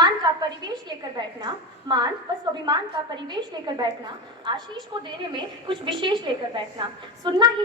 मान का परिवेश लेकर बैठना, मान व स्वाभिमान का परिवेश लेकर बैठना, आशीष को देने में कुछ विशेष लेकर बैठना। सुनना ही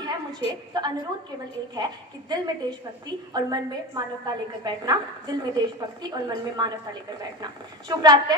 है मुझे तो अनुरोध केवल एक है कि दिल में देशभक्ति और मन में मानवता लेकर बैठना, दिल में देशभक्ति और मन में मानवता लेकर बैठना। शुभ रात्रि।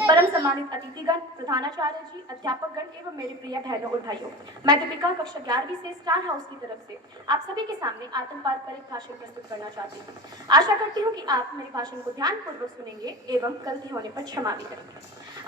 परम सम्मानित अतिथिगण, प्रधानाचार्य जी, अध्यापकगण एवं मेरे प्रिय बहनों और भाइयों, मैं दीपिका कक्षा 11वीं से स्टार हाउस की तरफ से आप सभी के सामने आतंकवाद पर एक भाषण प्रस्तुत करना चाहती हूँ। आशा करती हूँ कि आप मेरे भाषण को ध्यानपूर्वक सुनेंगे एवं गलती होने पर क्षमा भी करेंगे।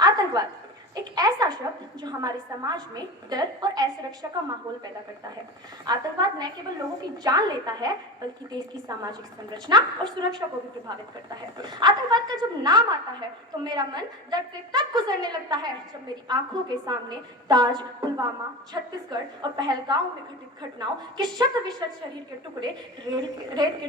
आतंकवाद एक ऐसा शब्द जो हमारे समाज में डर और असुरक्षा का माहौल पैदा करता है। आतंकवाद न केवल लोगों की जान लेता है बल्कि देश की सामाजिक संरचना और सुरक्षा को भी प्रभावित करता है। आतंकवाद का जब नाम आता है तो मेरा मन दर्द से तब गुजरने लगता है जब मेरी आंखों के सामने ताज, पुलवामा, छत्तीसगढ़ और पहलगांव में घटित घटनाओं के शत विशत शरीर के टुकड़े, रेत के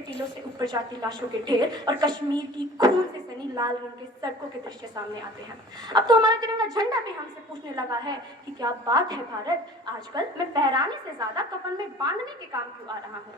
टीलों से ऊपर जाती लाशों के ढेर और कश्मीर की खून से सनी लाल रंग के सड़कों के दृश्य सामने आते हैं। अब तो हमारा तिरंगा झंडा भी हमसे पूछने लगा है कि क्या बात है भारत, आजकल मैं फहराने से ज्यादा कफन में बांधने के काम क्यों आ रहा हूँ।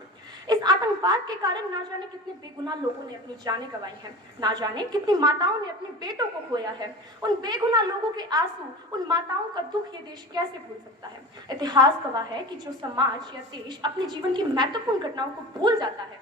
इस आतंकवाद के कारण ना जाने कितने बेगुनाह लोगों ने अपनी जानें गंवाई हैं, ना जाने कितनी माताओं ने अपने बेटों को खोया है। उन बेगुनाह लोगों के आंसू, उन माताओं का दुख ये देश कैसे भूल सकता है। इतिहास गवाह है कि जो समाज या देश अपने जीवन की महत्वपूर्ण घटनाओं को भूल जाता है,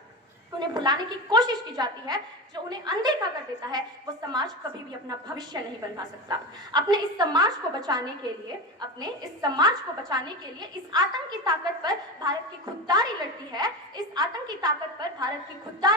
उन्हें भुलाने की कोशिश की जाती है, जो उन्हें अनदेखा कर देता है, वो समाज कभी भी अपना भविष्य नहीं बना सकता। अपने इस समाज को बचाने के लिए इस आतंकी ताकत पर भारत की खुददारी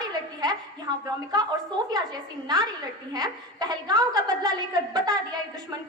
लड़ती है। यहाँ व्योमिका और सोफिया जैसी नारी लड़ती हैं। पहलगांव का बदला लेकर बता दिया दुश्मन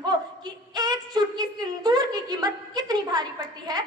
को कि एक चुटकी सिंदूर की कीमत कितनी भारी पड़ती है।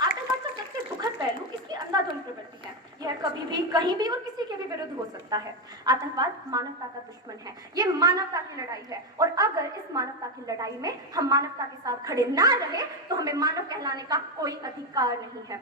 आतंकवाद का सबसे दुखद पहलू इसकी अंधाधुंध प्रवृत्ति है। यह कभी भी, कहीं भी और किसी के भी विरुद्ध हो सकता है। आतंकवाद मानवता का दुश्मन है। ये मानवता की लड़ाई है और अगर इस मानवता की लड़ाई में हम मानवता के साथ खड़े ना रहे तो हमें मानव कहलाने का कोई अधिकार नहीं है।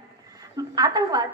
आतंकवाद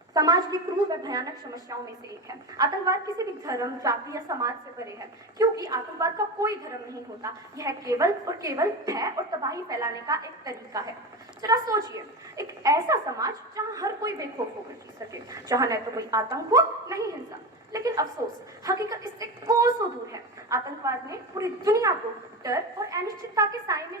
समाज की क्रूर व भयानक समस्याओं में से एक है। आतंकवाद किसी भी धर्म, जाति या समाज से परे है, क्योंकि आतंकवाद का कोई धर्म नहीं होता। यह केवल और केवल भय और तबाही फैलाने का एक तरीका है। जरा सोचिए, एक ऐसा समाज जहां हर कोई बेखौफ होकर जी सके, जहां न तो कोई आतंक हो, न ही हिंसा। लेकिन अफसोस, हकीकत इससे कोसों दूर है। आतंकवाद ने पूरी दुनिया को डर और अनिश्चितता के साए में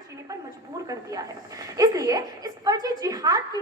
जीने पर मजबूर कर दिया है। इसलिए इस फर्जी जिहाद की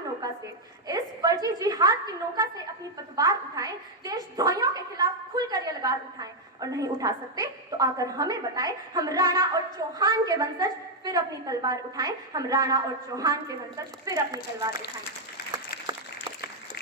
नौका से अपनी पतवार उठाएं, देशद्रोहियों के खिलाफ खुलकर ये लगाम उठाएं, और नहीं उठा सकते तो आकर हमें बताएं। हम राणा और चौहान के वंशज फिर अपनी तलवार उठाएं।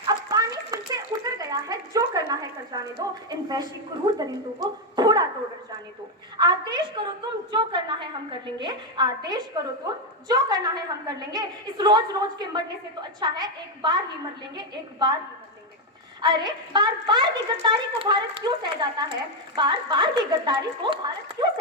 अब पानी फिर से उतर गया है, जो करना है कर जाने दो। इन वैश्विक क्रूर दरिंदों को थोड़ा तो डर जाने दो। आदेश करो तुम, जो करना है हम कर लेंगे। इस रोज के मरने से तो अच्छा है एक बार ही मर लेंगे। अरे बार बार की गद्दारी को भारत क्यों सह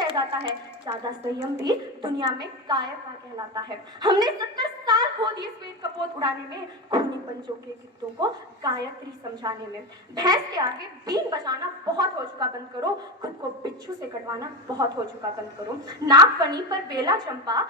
जाता है। ज्यादा संयम भी दुनिया में कायरता कहलाता है। हमने 70 साल खो दिए श्वेत कपोत उड़ाने में, खूनी पंजों के गीतों को गायत्री समझाने में। भैंस के आगे बीन बजाना बहुत हो चुका, बंद करो। खुद को बिच्छू से कटवाना बहुत हो चुका, बंद करो। नागफनी पर बेला चंपा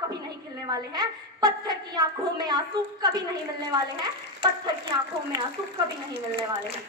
कभी नहीं खिलने वाले हैं। पत्थर की आंखों में आंसू कभी नहीं मिलने वाले हैं।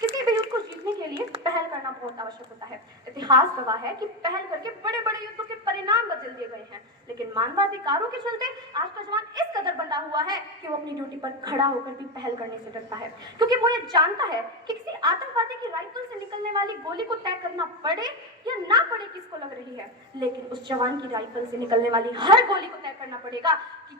किसी भी युद्ध को जीतने के लिए पहल करना बहुत आवश्यक होता है। इतिहास गवाह है कि पहल करके बड़े बड़े युद्धों के परिणाम बदल दिए गए हैं। लेकिन मानवाधिकारों के चलते आज का जवान इस कदर बंधा हुआ है कि वो अपनी ड्यूटी पर खड़ा होकर भी पहल करने से डरता है, क्योंकि वो ये जानता है कि किसी आतंकवादी की राइफल से निकलने वाली गोली को तय करना पड़े या ना पड़े किसको लग रही है, लेकिन उस जवान की राइफल से निकलने वाली हर गोली को तय करना पड़ेगा कि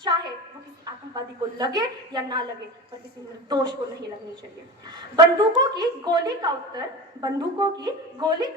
चाहे वो किसी आतंकवादी को लगे या ना लगे, पर किसी निर्दोष को नहीं लगनी चाहिए। बंदूकों की गोली का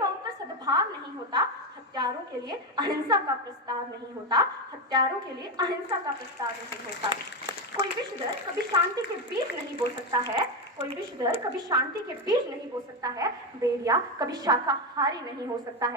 उत्तर सद्भाव नहीं होता। हत्यारों के लिए अहिंसा का प्रस्ताव नहीं होता। कोई विषधर कभी शांति के बीज नहीं बो सकता है। भेड़िया कभी शाकाहारी नहीं हो सकता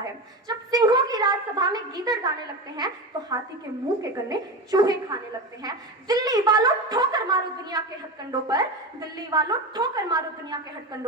है। जब सिंहों की राजसभा में गीदड़ गाने लगते हैं तो हाथी के मुंह के गन्ने चूहे खाने लगते हैं। दिल्ली वालों ठोकर मारो दुनिया के हथकंडों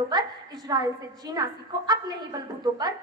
पर। इजराइल से जीना सीखो अपने ही बलबूतों पर।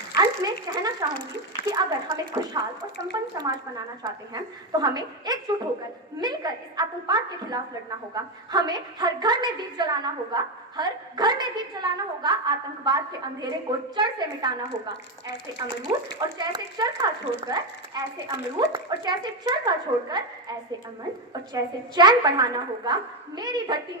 अंत में कहना चाहूंगी कि अगर हम एक खुशहाल और संपन्न समाज बनाना चाहते हैं तो हमें एकजुट होकर मिलकर इस आतंकवाद के खिलाफ लड़ना होगा। हमें हर घर में दीप जलाना होगा, हर घर में दीप जलाना होगा, आतंकवाद के अंधेरे को जड़ से मिटाना होगा। ऐसे अमरूद और जैसे चरखा छोड़कर, ऐसे अमरूद और जैसे चरखा छोड़कर ऐसे अमन और जैसे चैन बढ़ाना होगा। मेरी धरती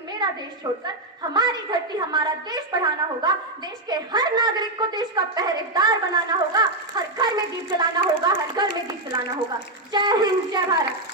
मेरा देश छोड़कर हमारी धरती हमारा देश बढ़ाना होगा। देश के हर नागरिक को देश का पहरेदार बनाना होगा। हर घर में दीप जलाना होगा, हर घर में दीप जलाना होगा। जय हिंद, जय भारत।